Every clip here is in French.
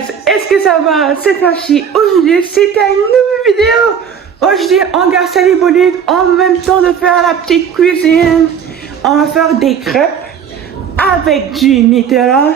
guys, est-ce que ça va? C'est Fachi. Aujourd'hui, c'est une nouvelle vidéo. Aujourd'hui, on garde Sally Bolide en même temps de faire la petite cuisine. On va faire des crêpes avec du Nutella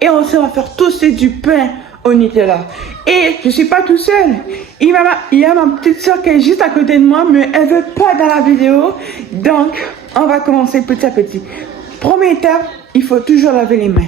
et aussi on va faire toaster du pain au Nutella. Et je suis pas tout seul. Il y a ma petite soeur qui est juste à côté de moi, mais elle veut pas dans la vidéo. Donc, on va commencer petit à petit. Première étape, il faut toujours laver les mains.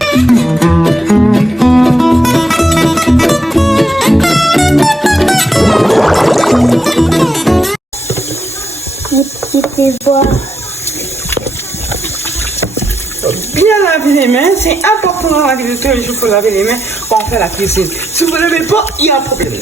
Bien laver les mains, c'est important dans la vie de tous les jours, il faut laver les mains quand on fait la cuisine. Si vous ne lavez pas, il y a un problème.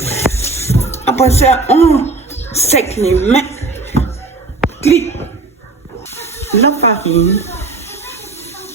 Après ça, on sec les mains. Clic. La farine.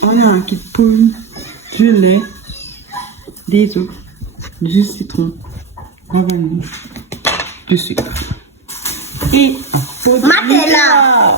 On a un kit de poule, du lait, des œufs, du citron, la vanille, du sucre. Et Nutella.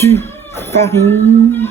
Du farine.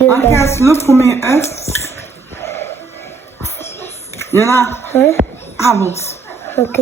On casse le premier œuf. Il y en a. Avance. Ok.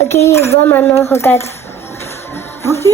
Ok, va maintenant, regarde. Ok.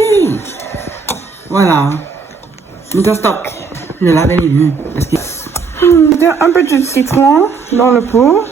Voilà. Donc stop. Je lave les mains. Parce que... un peu de citron dans le pot.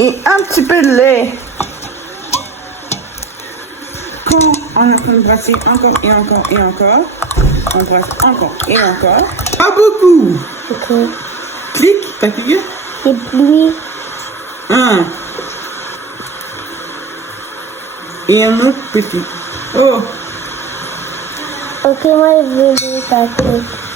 Et un petit peu de lait. Quand on est en train de brasser encore et encore et encore, on brasse encore et encore. Pas beaucoup. Ok. Clic, t'as cliqué? Et puis, Un. Et un autre petit. Oh. ok, moi je veux le taper.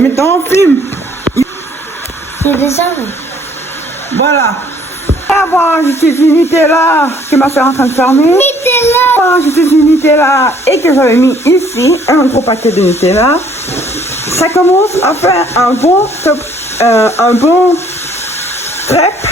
Maintenant on filme. C'est déjà. Voilà. Avant, j'étais du Nutella que ma soeur est en train de fermer. Nutella. Avant, j'étais du Nutella et que j'avais mis ici un gros paquet de Nutella. Ça commence à faire un bon crêpe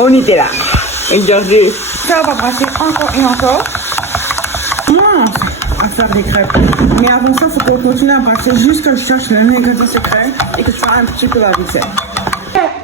au Nutella. Et regardez, ça va brasser encore et encore. On commence à faire des crêpes. Mais avant ça, il faut qu'on continue à brasser jusqu'à ce que je cherche l'ingrédient secret et que je fasse un petit peu la vaisselle.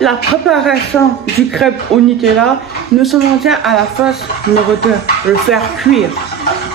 La préparation du crêpe au Nutella, nous sommes rendus à la phase numéro 2, le faire cuire.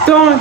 Donc,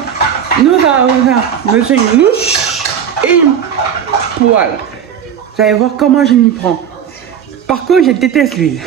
nous allons faire une louche et une poêle. Vous allez voir comment je m'y prends. Par contre, je déteste l'huile.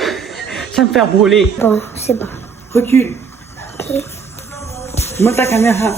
Ça me fait brûler. Bon, c'est bon. Recule. Ok. Monte ta caméra.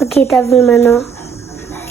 Ok, t'as vu maintenant.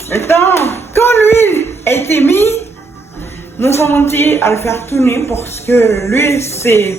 Maintenant, quand l'huile a été mise, nous sommes montés à le faire tourner parce que l'huile c'est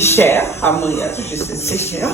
cher à Montréal, c'est cher.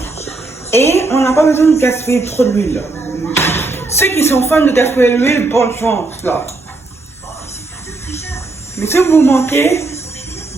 Et on n'a pas besoin de gaspiller trop d'huile. Ceux qui sont fans de gaspiller l'huile, bonne chance là. Mais si vous manquez,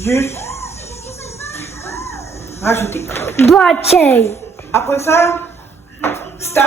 juste rajoutez. Boîtier. Après ça, stop.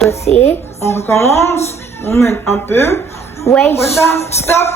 Aussi. On recommence, on met un peu. Ouais. Après ça, stop.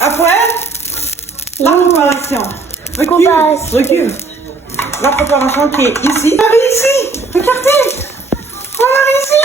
Après, la préparation. Recule, Préparation. recule. La préparation qui est ici. On arrive ici. Regardez. On arrive ici.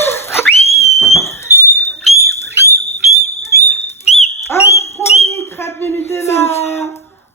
Un premier crêpe de Nutella.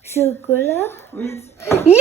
Chocolat. Oui. Yeah!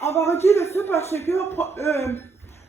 On va retirer le feu parce que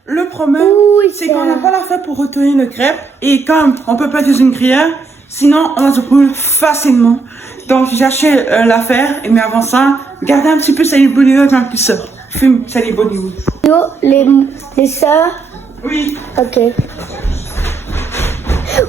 le problème, Oui, c'est ça. qu'on n'a pas la feu pour retourner le crêpe. Et comme on peut pas utiliser une cuillère, sinon on se brûle facilement. Donc j'achète l'affaire, mais avant ça, gardez un petit peu Sally Bolide avec ma petite soeur. Fume Sally Bolide. Yo, les sœurs. Oui. Ok.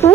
What?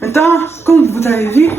Maintenant, comme vous avez vu,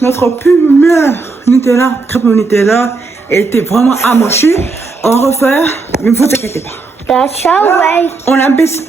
notre première Nutella, crêpe au Nutella, était vraiment amochée. On refait, mais ne vous inquiétez pas. That's Là, right. on a baissé.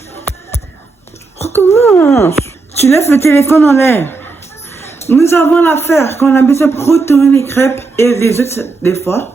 Recommence. Tu laisses le téléphone en l'air. Nous avons l'affaire quand on a besoin de retourner les crêpes et les autres des fois.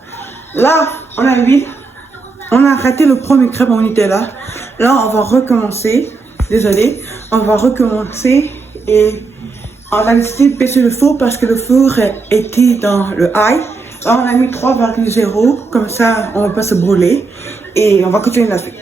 Là, on a l'huile. On a raté le premier crêpe au Nutella. Là, on va recommencer. Désolé. On va recommencer et on a décidé de baisser le four parce que le four était dans le high. Là, on a mis 3,0. Comme ça, on va pas se brûler. Et on va continuer la suite.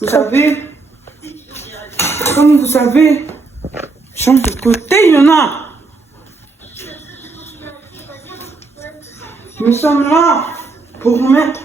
Vous savez, comme vous savez, change de côté, il y en a. Nous sommes là pour mettre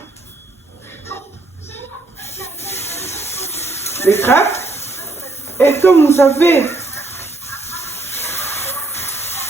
les crêpes. Et comme vous savez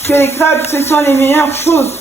que les crêpes, ce sont les meilleures choses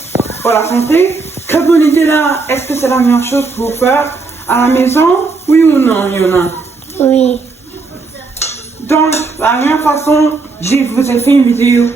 pour la santé, crêpes au Nutella, est-ce que c'est la meilleure chose pour faire à la maison? Oui ou non, Yona? Oui. Donc, la meilleure façon, je vous ai fait une vidéo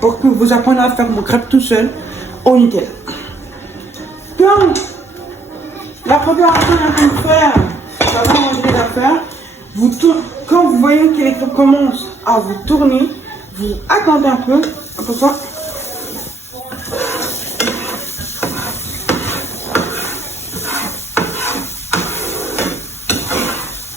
pour que vous appreniez à faire vos crêpes tout seul au Nutella. Donc, la préparation qu'on va faire, ça va manger les affaires. Quand vous voyez que les crêpes commencent à vous tourner, vous attendez un peu, après ça.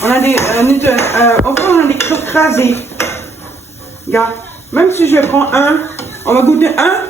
On a des crêpes crasées. Regarde, même si je prends un, on va goûter un.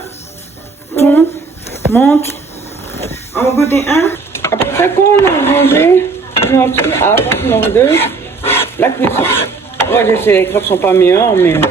Tout, monte. On va goûter un. Après qu'on a mangé, on va passer à la partie numéro 2, la cuisson. Ouais, je sais, les crêpes sont pas meilleures, mais ouais,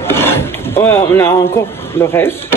on a encore le reste.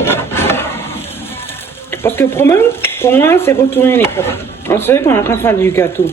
Parce que le problème, pour moi, c'est retourner les crêpes. On sait qu'on est en train de faire du gâteau.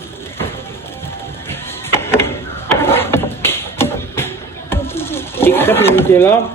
Les crêpes au Nutella,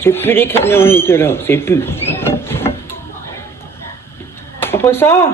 c'est plus les crêpes au Nutella, c'est plus. Après ça,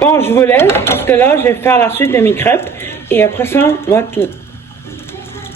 bon, je vous laisse parce que là, je vais faire la suite de mes crêpes et après ça, on va être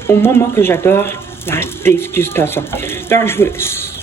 au moment que j'adore, la dégustation. Donc, je vous laisse.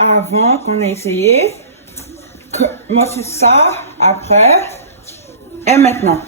Avant qu'on ait essayé, moi c'est ça, après et maintenant.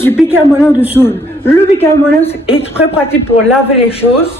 Du bicarbonate de soude. Le bicarbonate est très pratique pour laver les choses,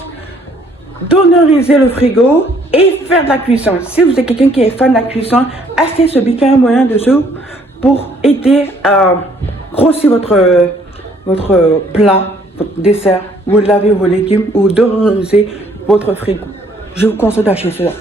donoriser le frigo et faire de la cuisson. Si vous êtes quelqu'un qui est fan de la cuisson, achetez ce bicarbonate de soude pour aider à grossir votre plat, votre dessert, ou laver vos légumes ou donoriser votre frigo. Je vous conseille d'acheter cela.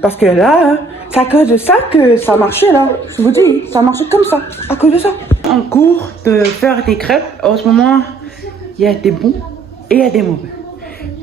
Parce que là, c'est à cause de ça que ça marchait là. Je vous dis, ça marchait comme ça, à cause de ça. En cours de faire des crêpes, en ce moment, il y a des bons et il y a des mauvais.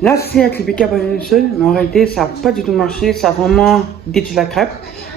Là, c'est avec le bicarbonate de soude, mais en réalité, ça n'a pas du tout marché. Ça a vraiment détruit la crêpe.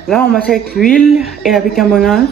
Là, on va faire avec l'huile et la bicarbonate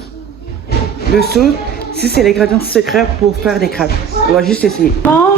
de soude. Si c'est l'ingrédient secret pour faire des crêpes. On va juste essayer. Avant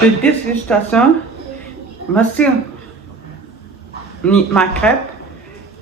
de dégustation, voici ma crêpe.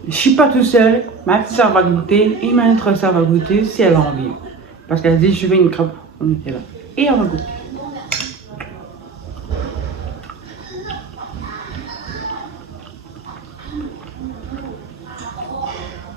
Je suis pas tout seul. Ma petite sœur va goûter et ma autre sœur va goûter si elle a envie. Parce qu'elle dit je veux une crêpe au Nutella. Et on va goûter.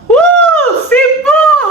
Oh, c'est bon!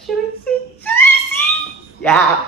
Je réussis. Yeah.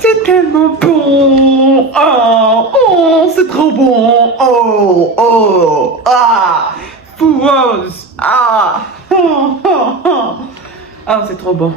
C'est tellement bon. Oh, c'est trop bon. Oh, ah, foueuse. Ah, c'est trop bon.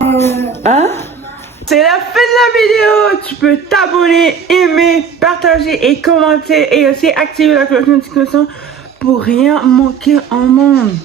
Hein? C'est la fin de la vidéo. Tu peux t'abonner, aimer, partager et commenter et aussi activer la cloche de notification pour rien manquer en monde.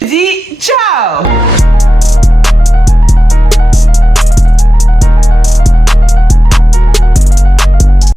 Dis ciao!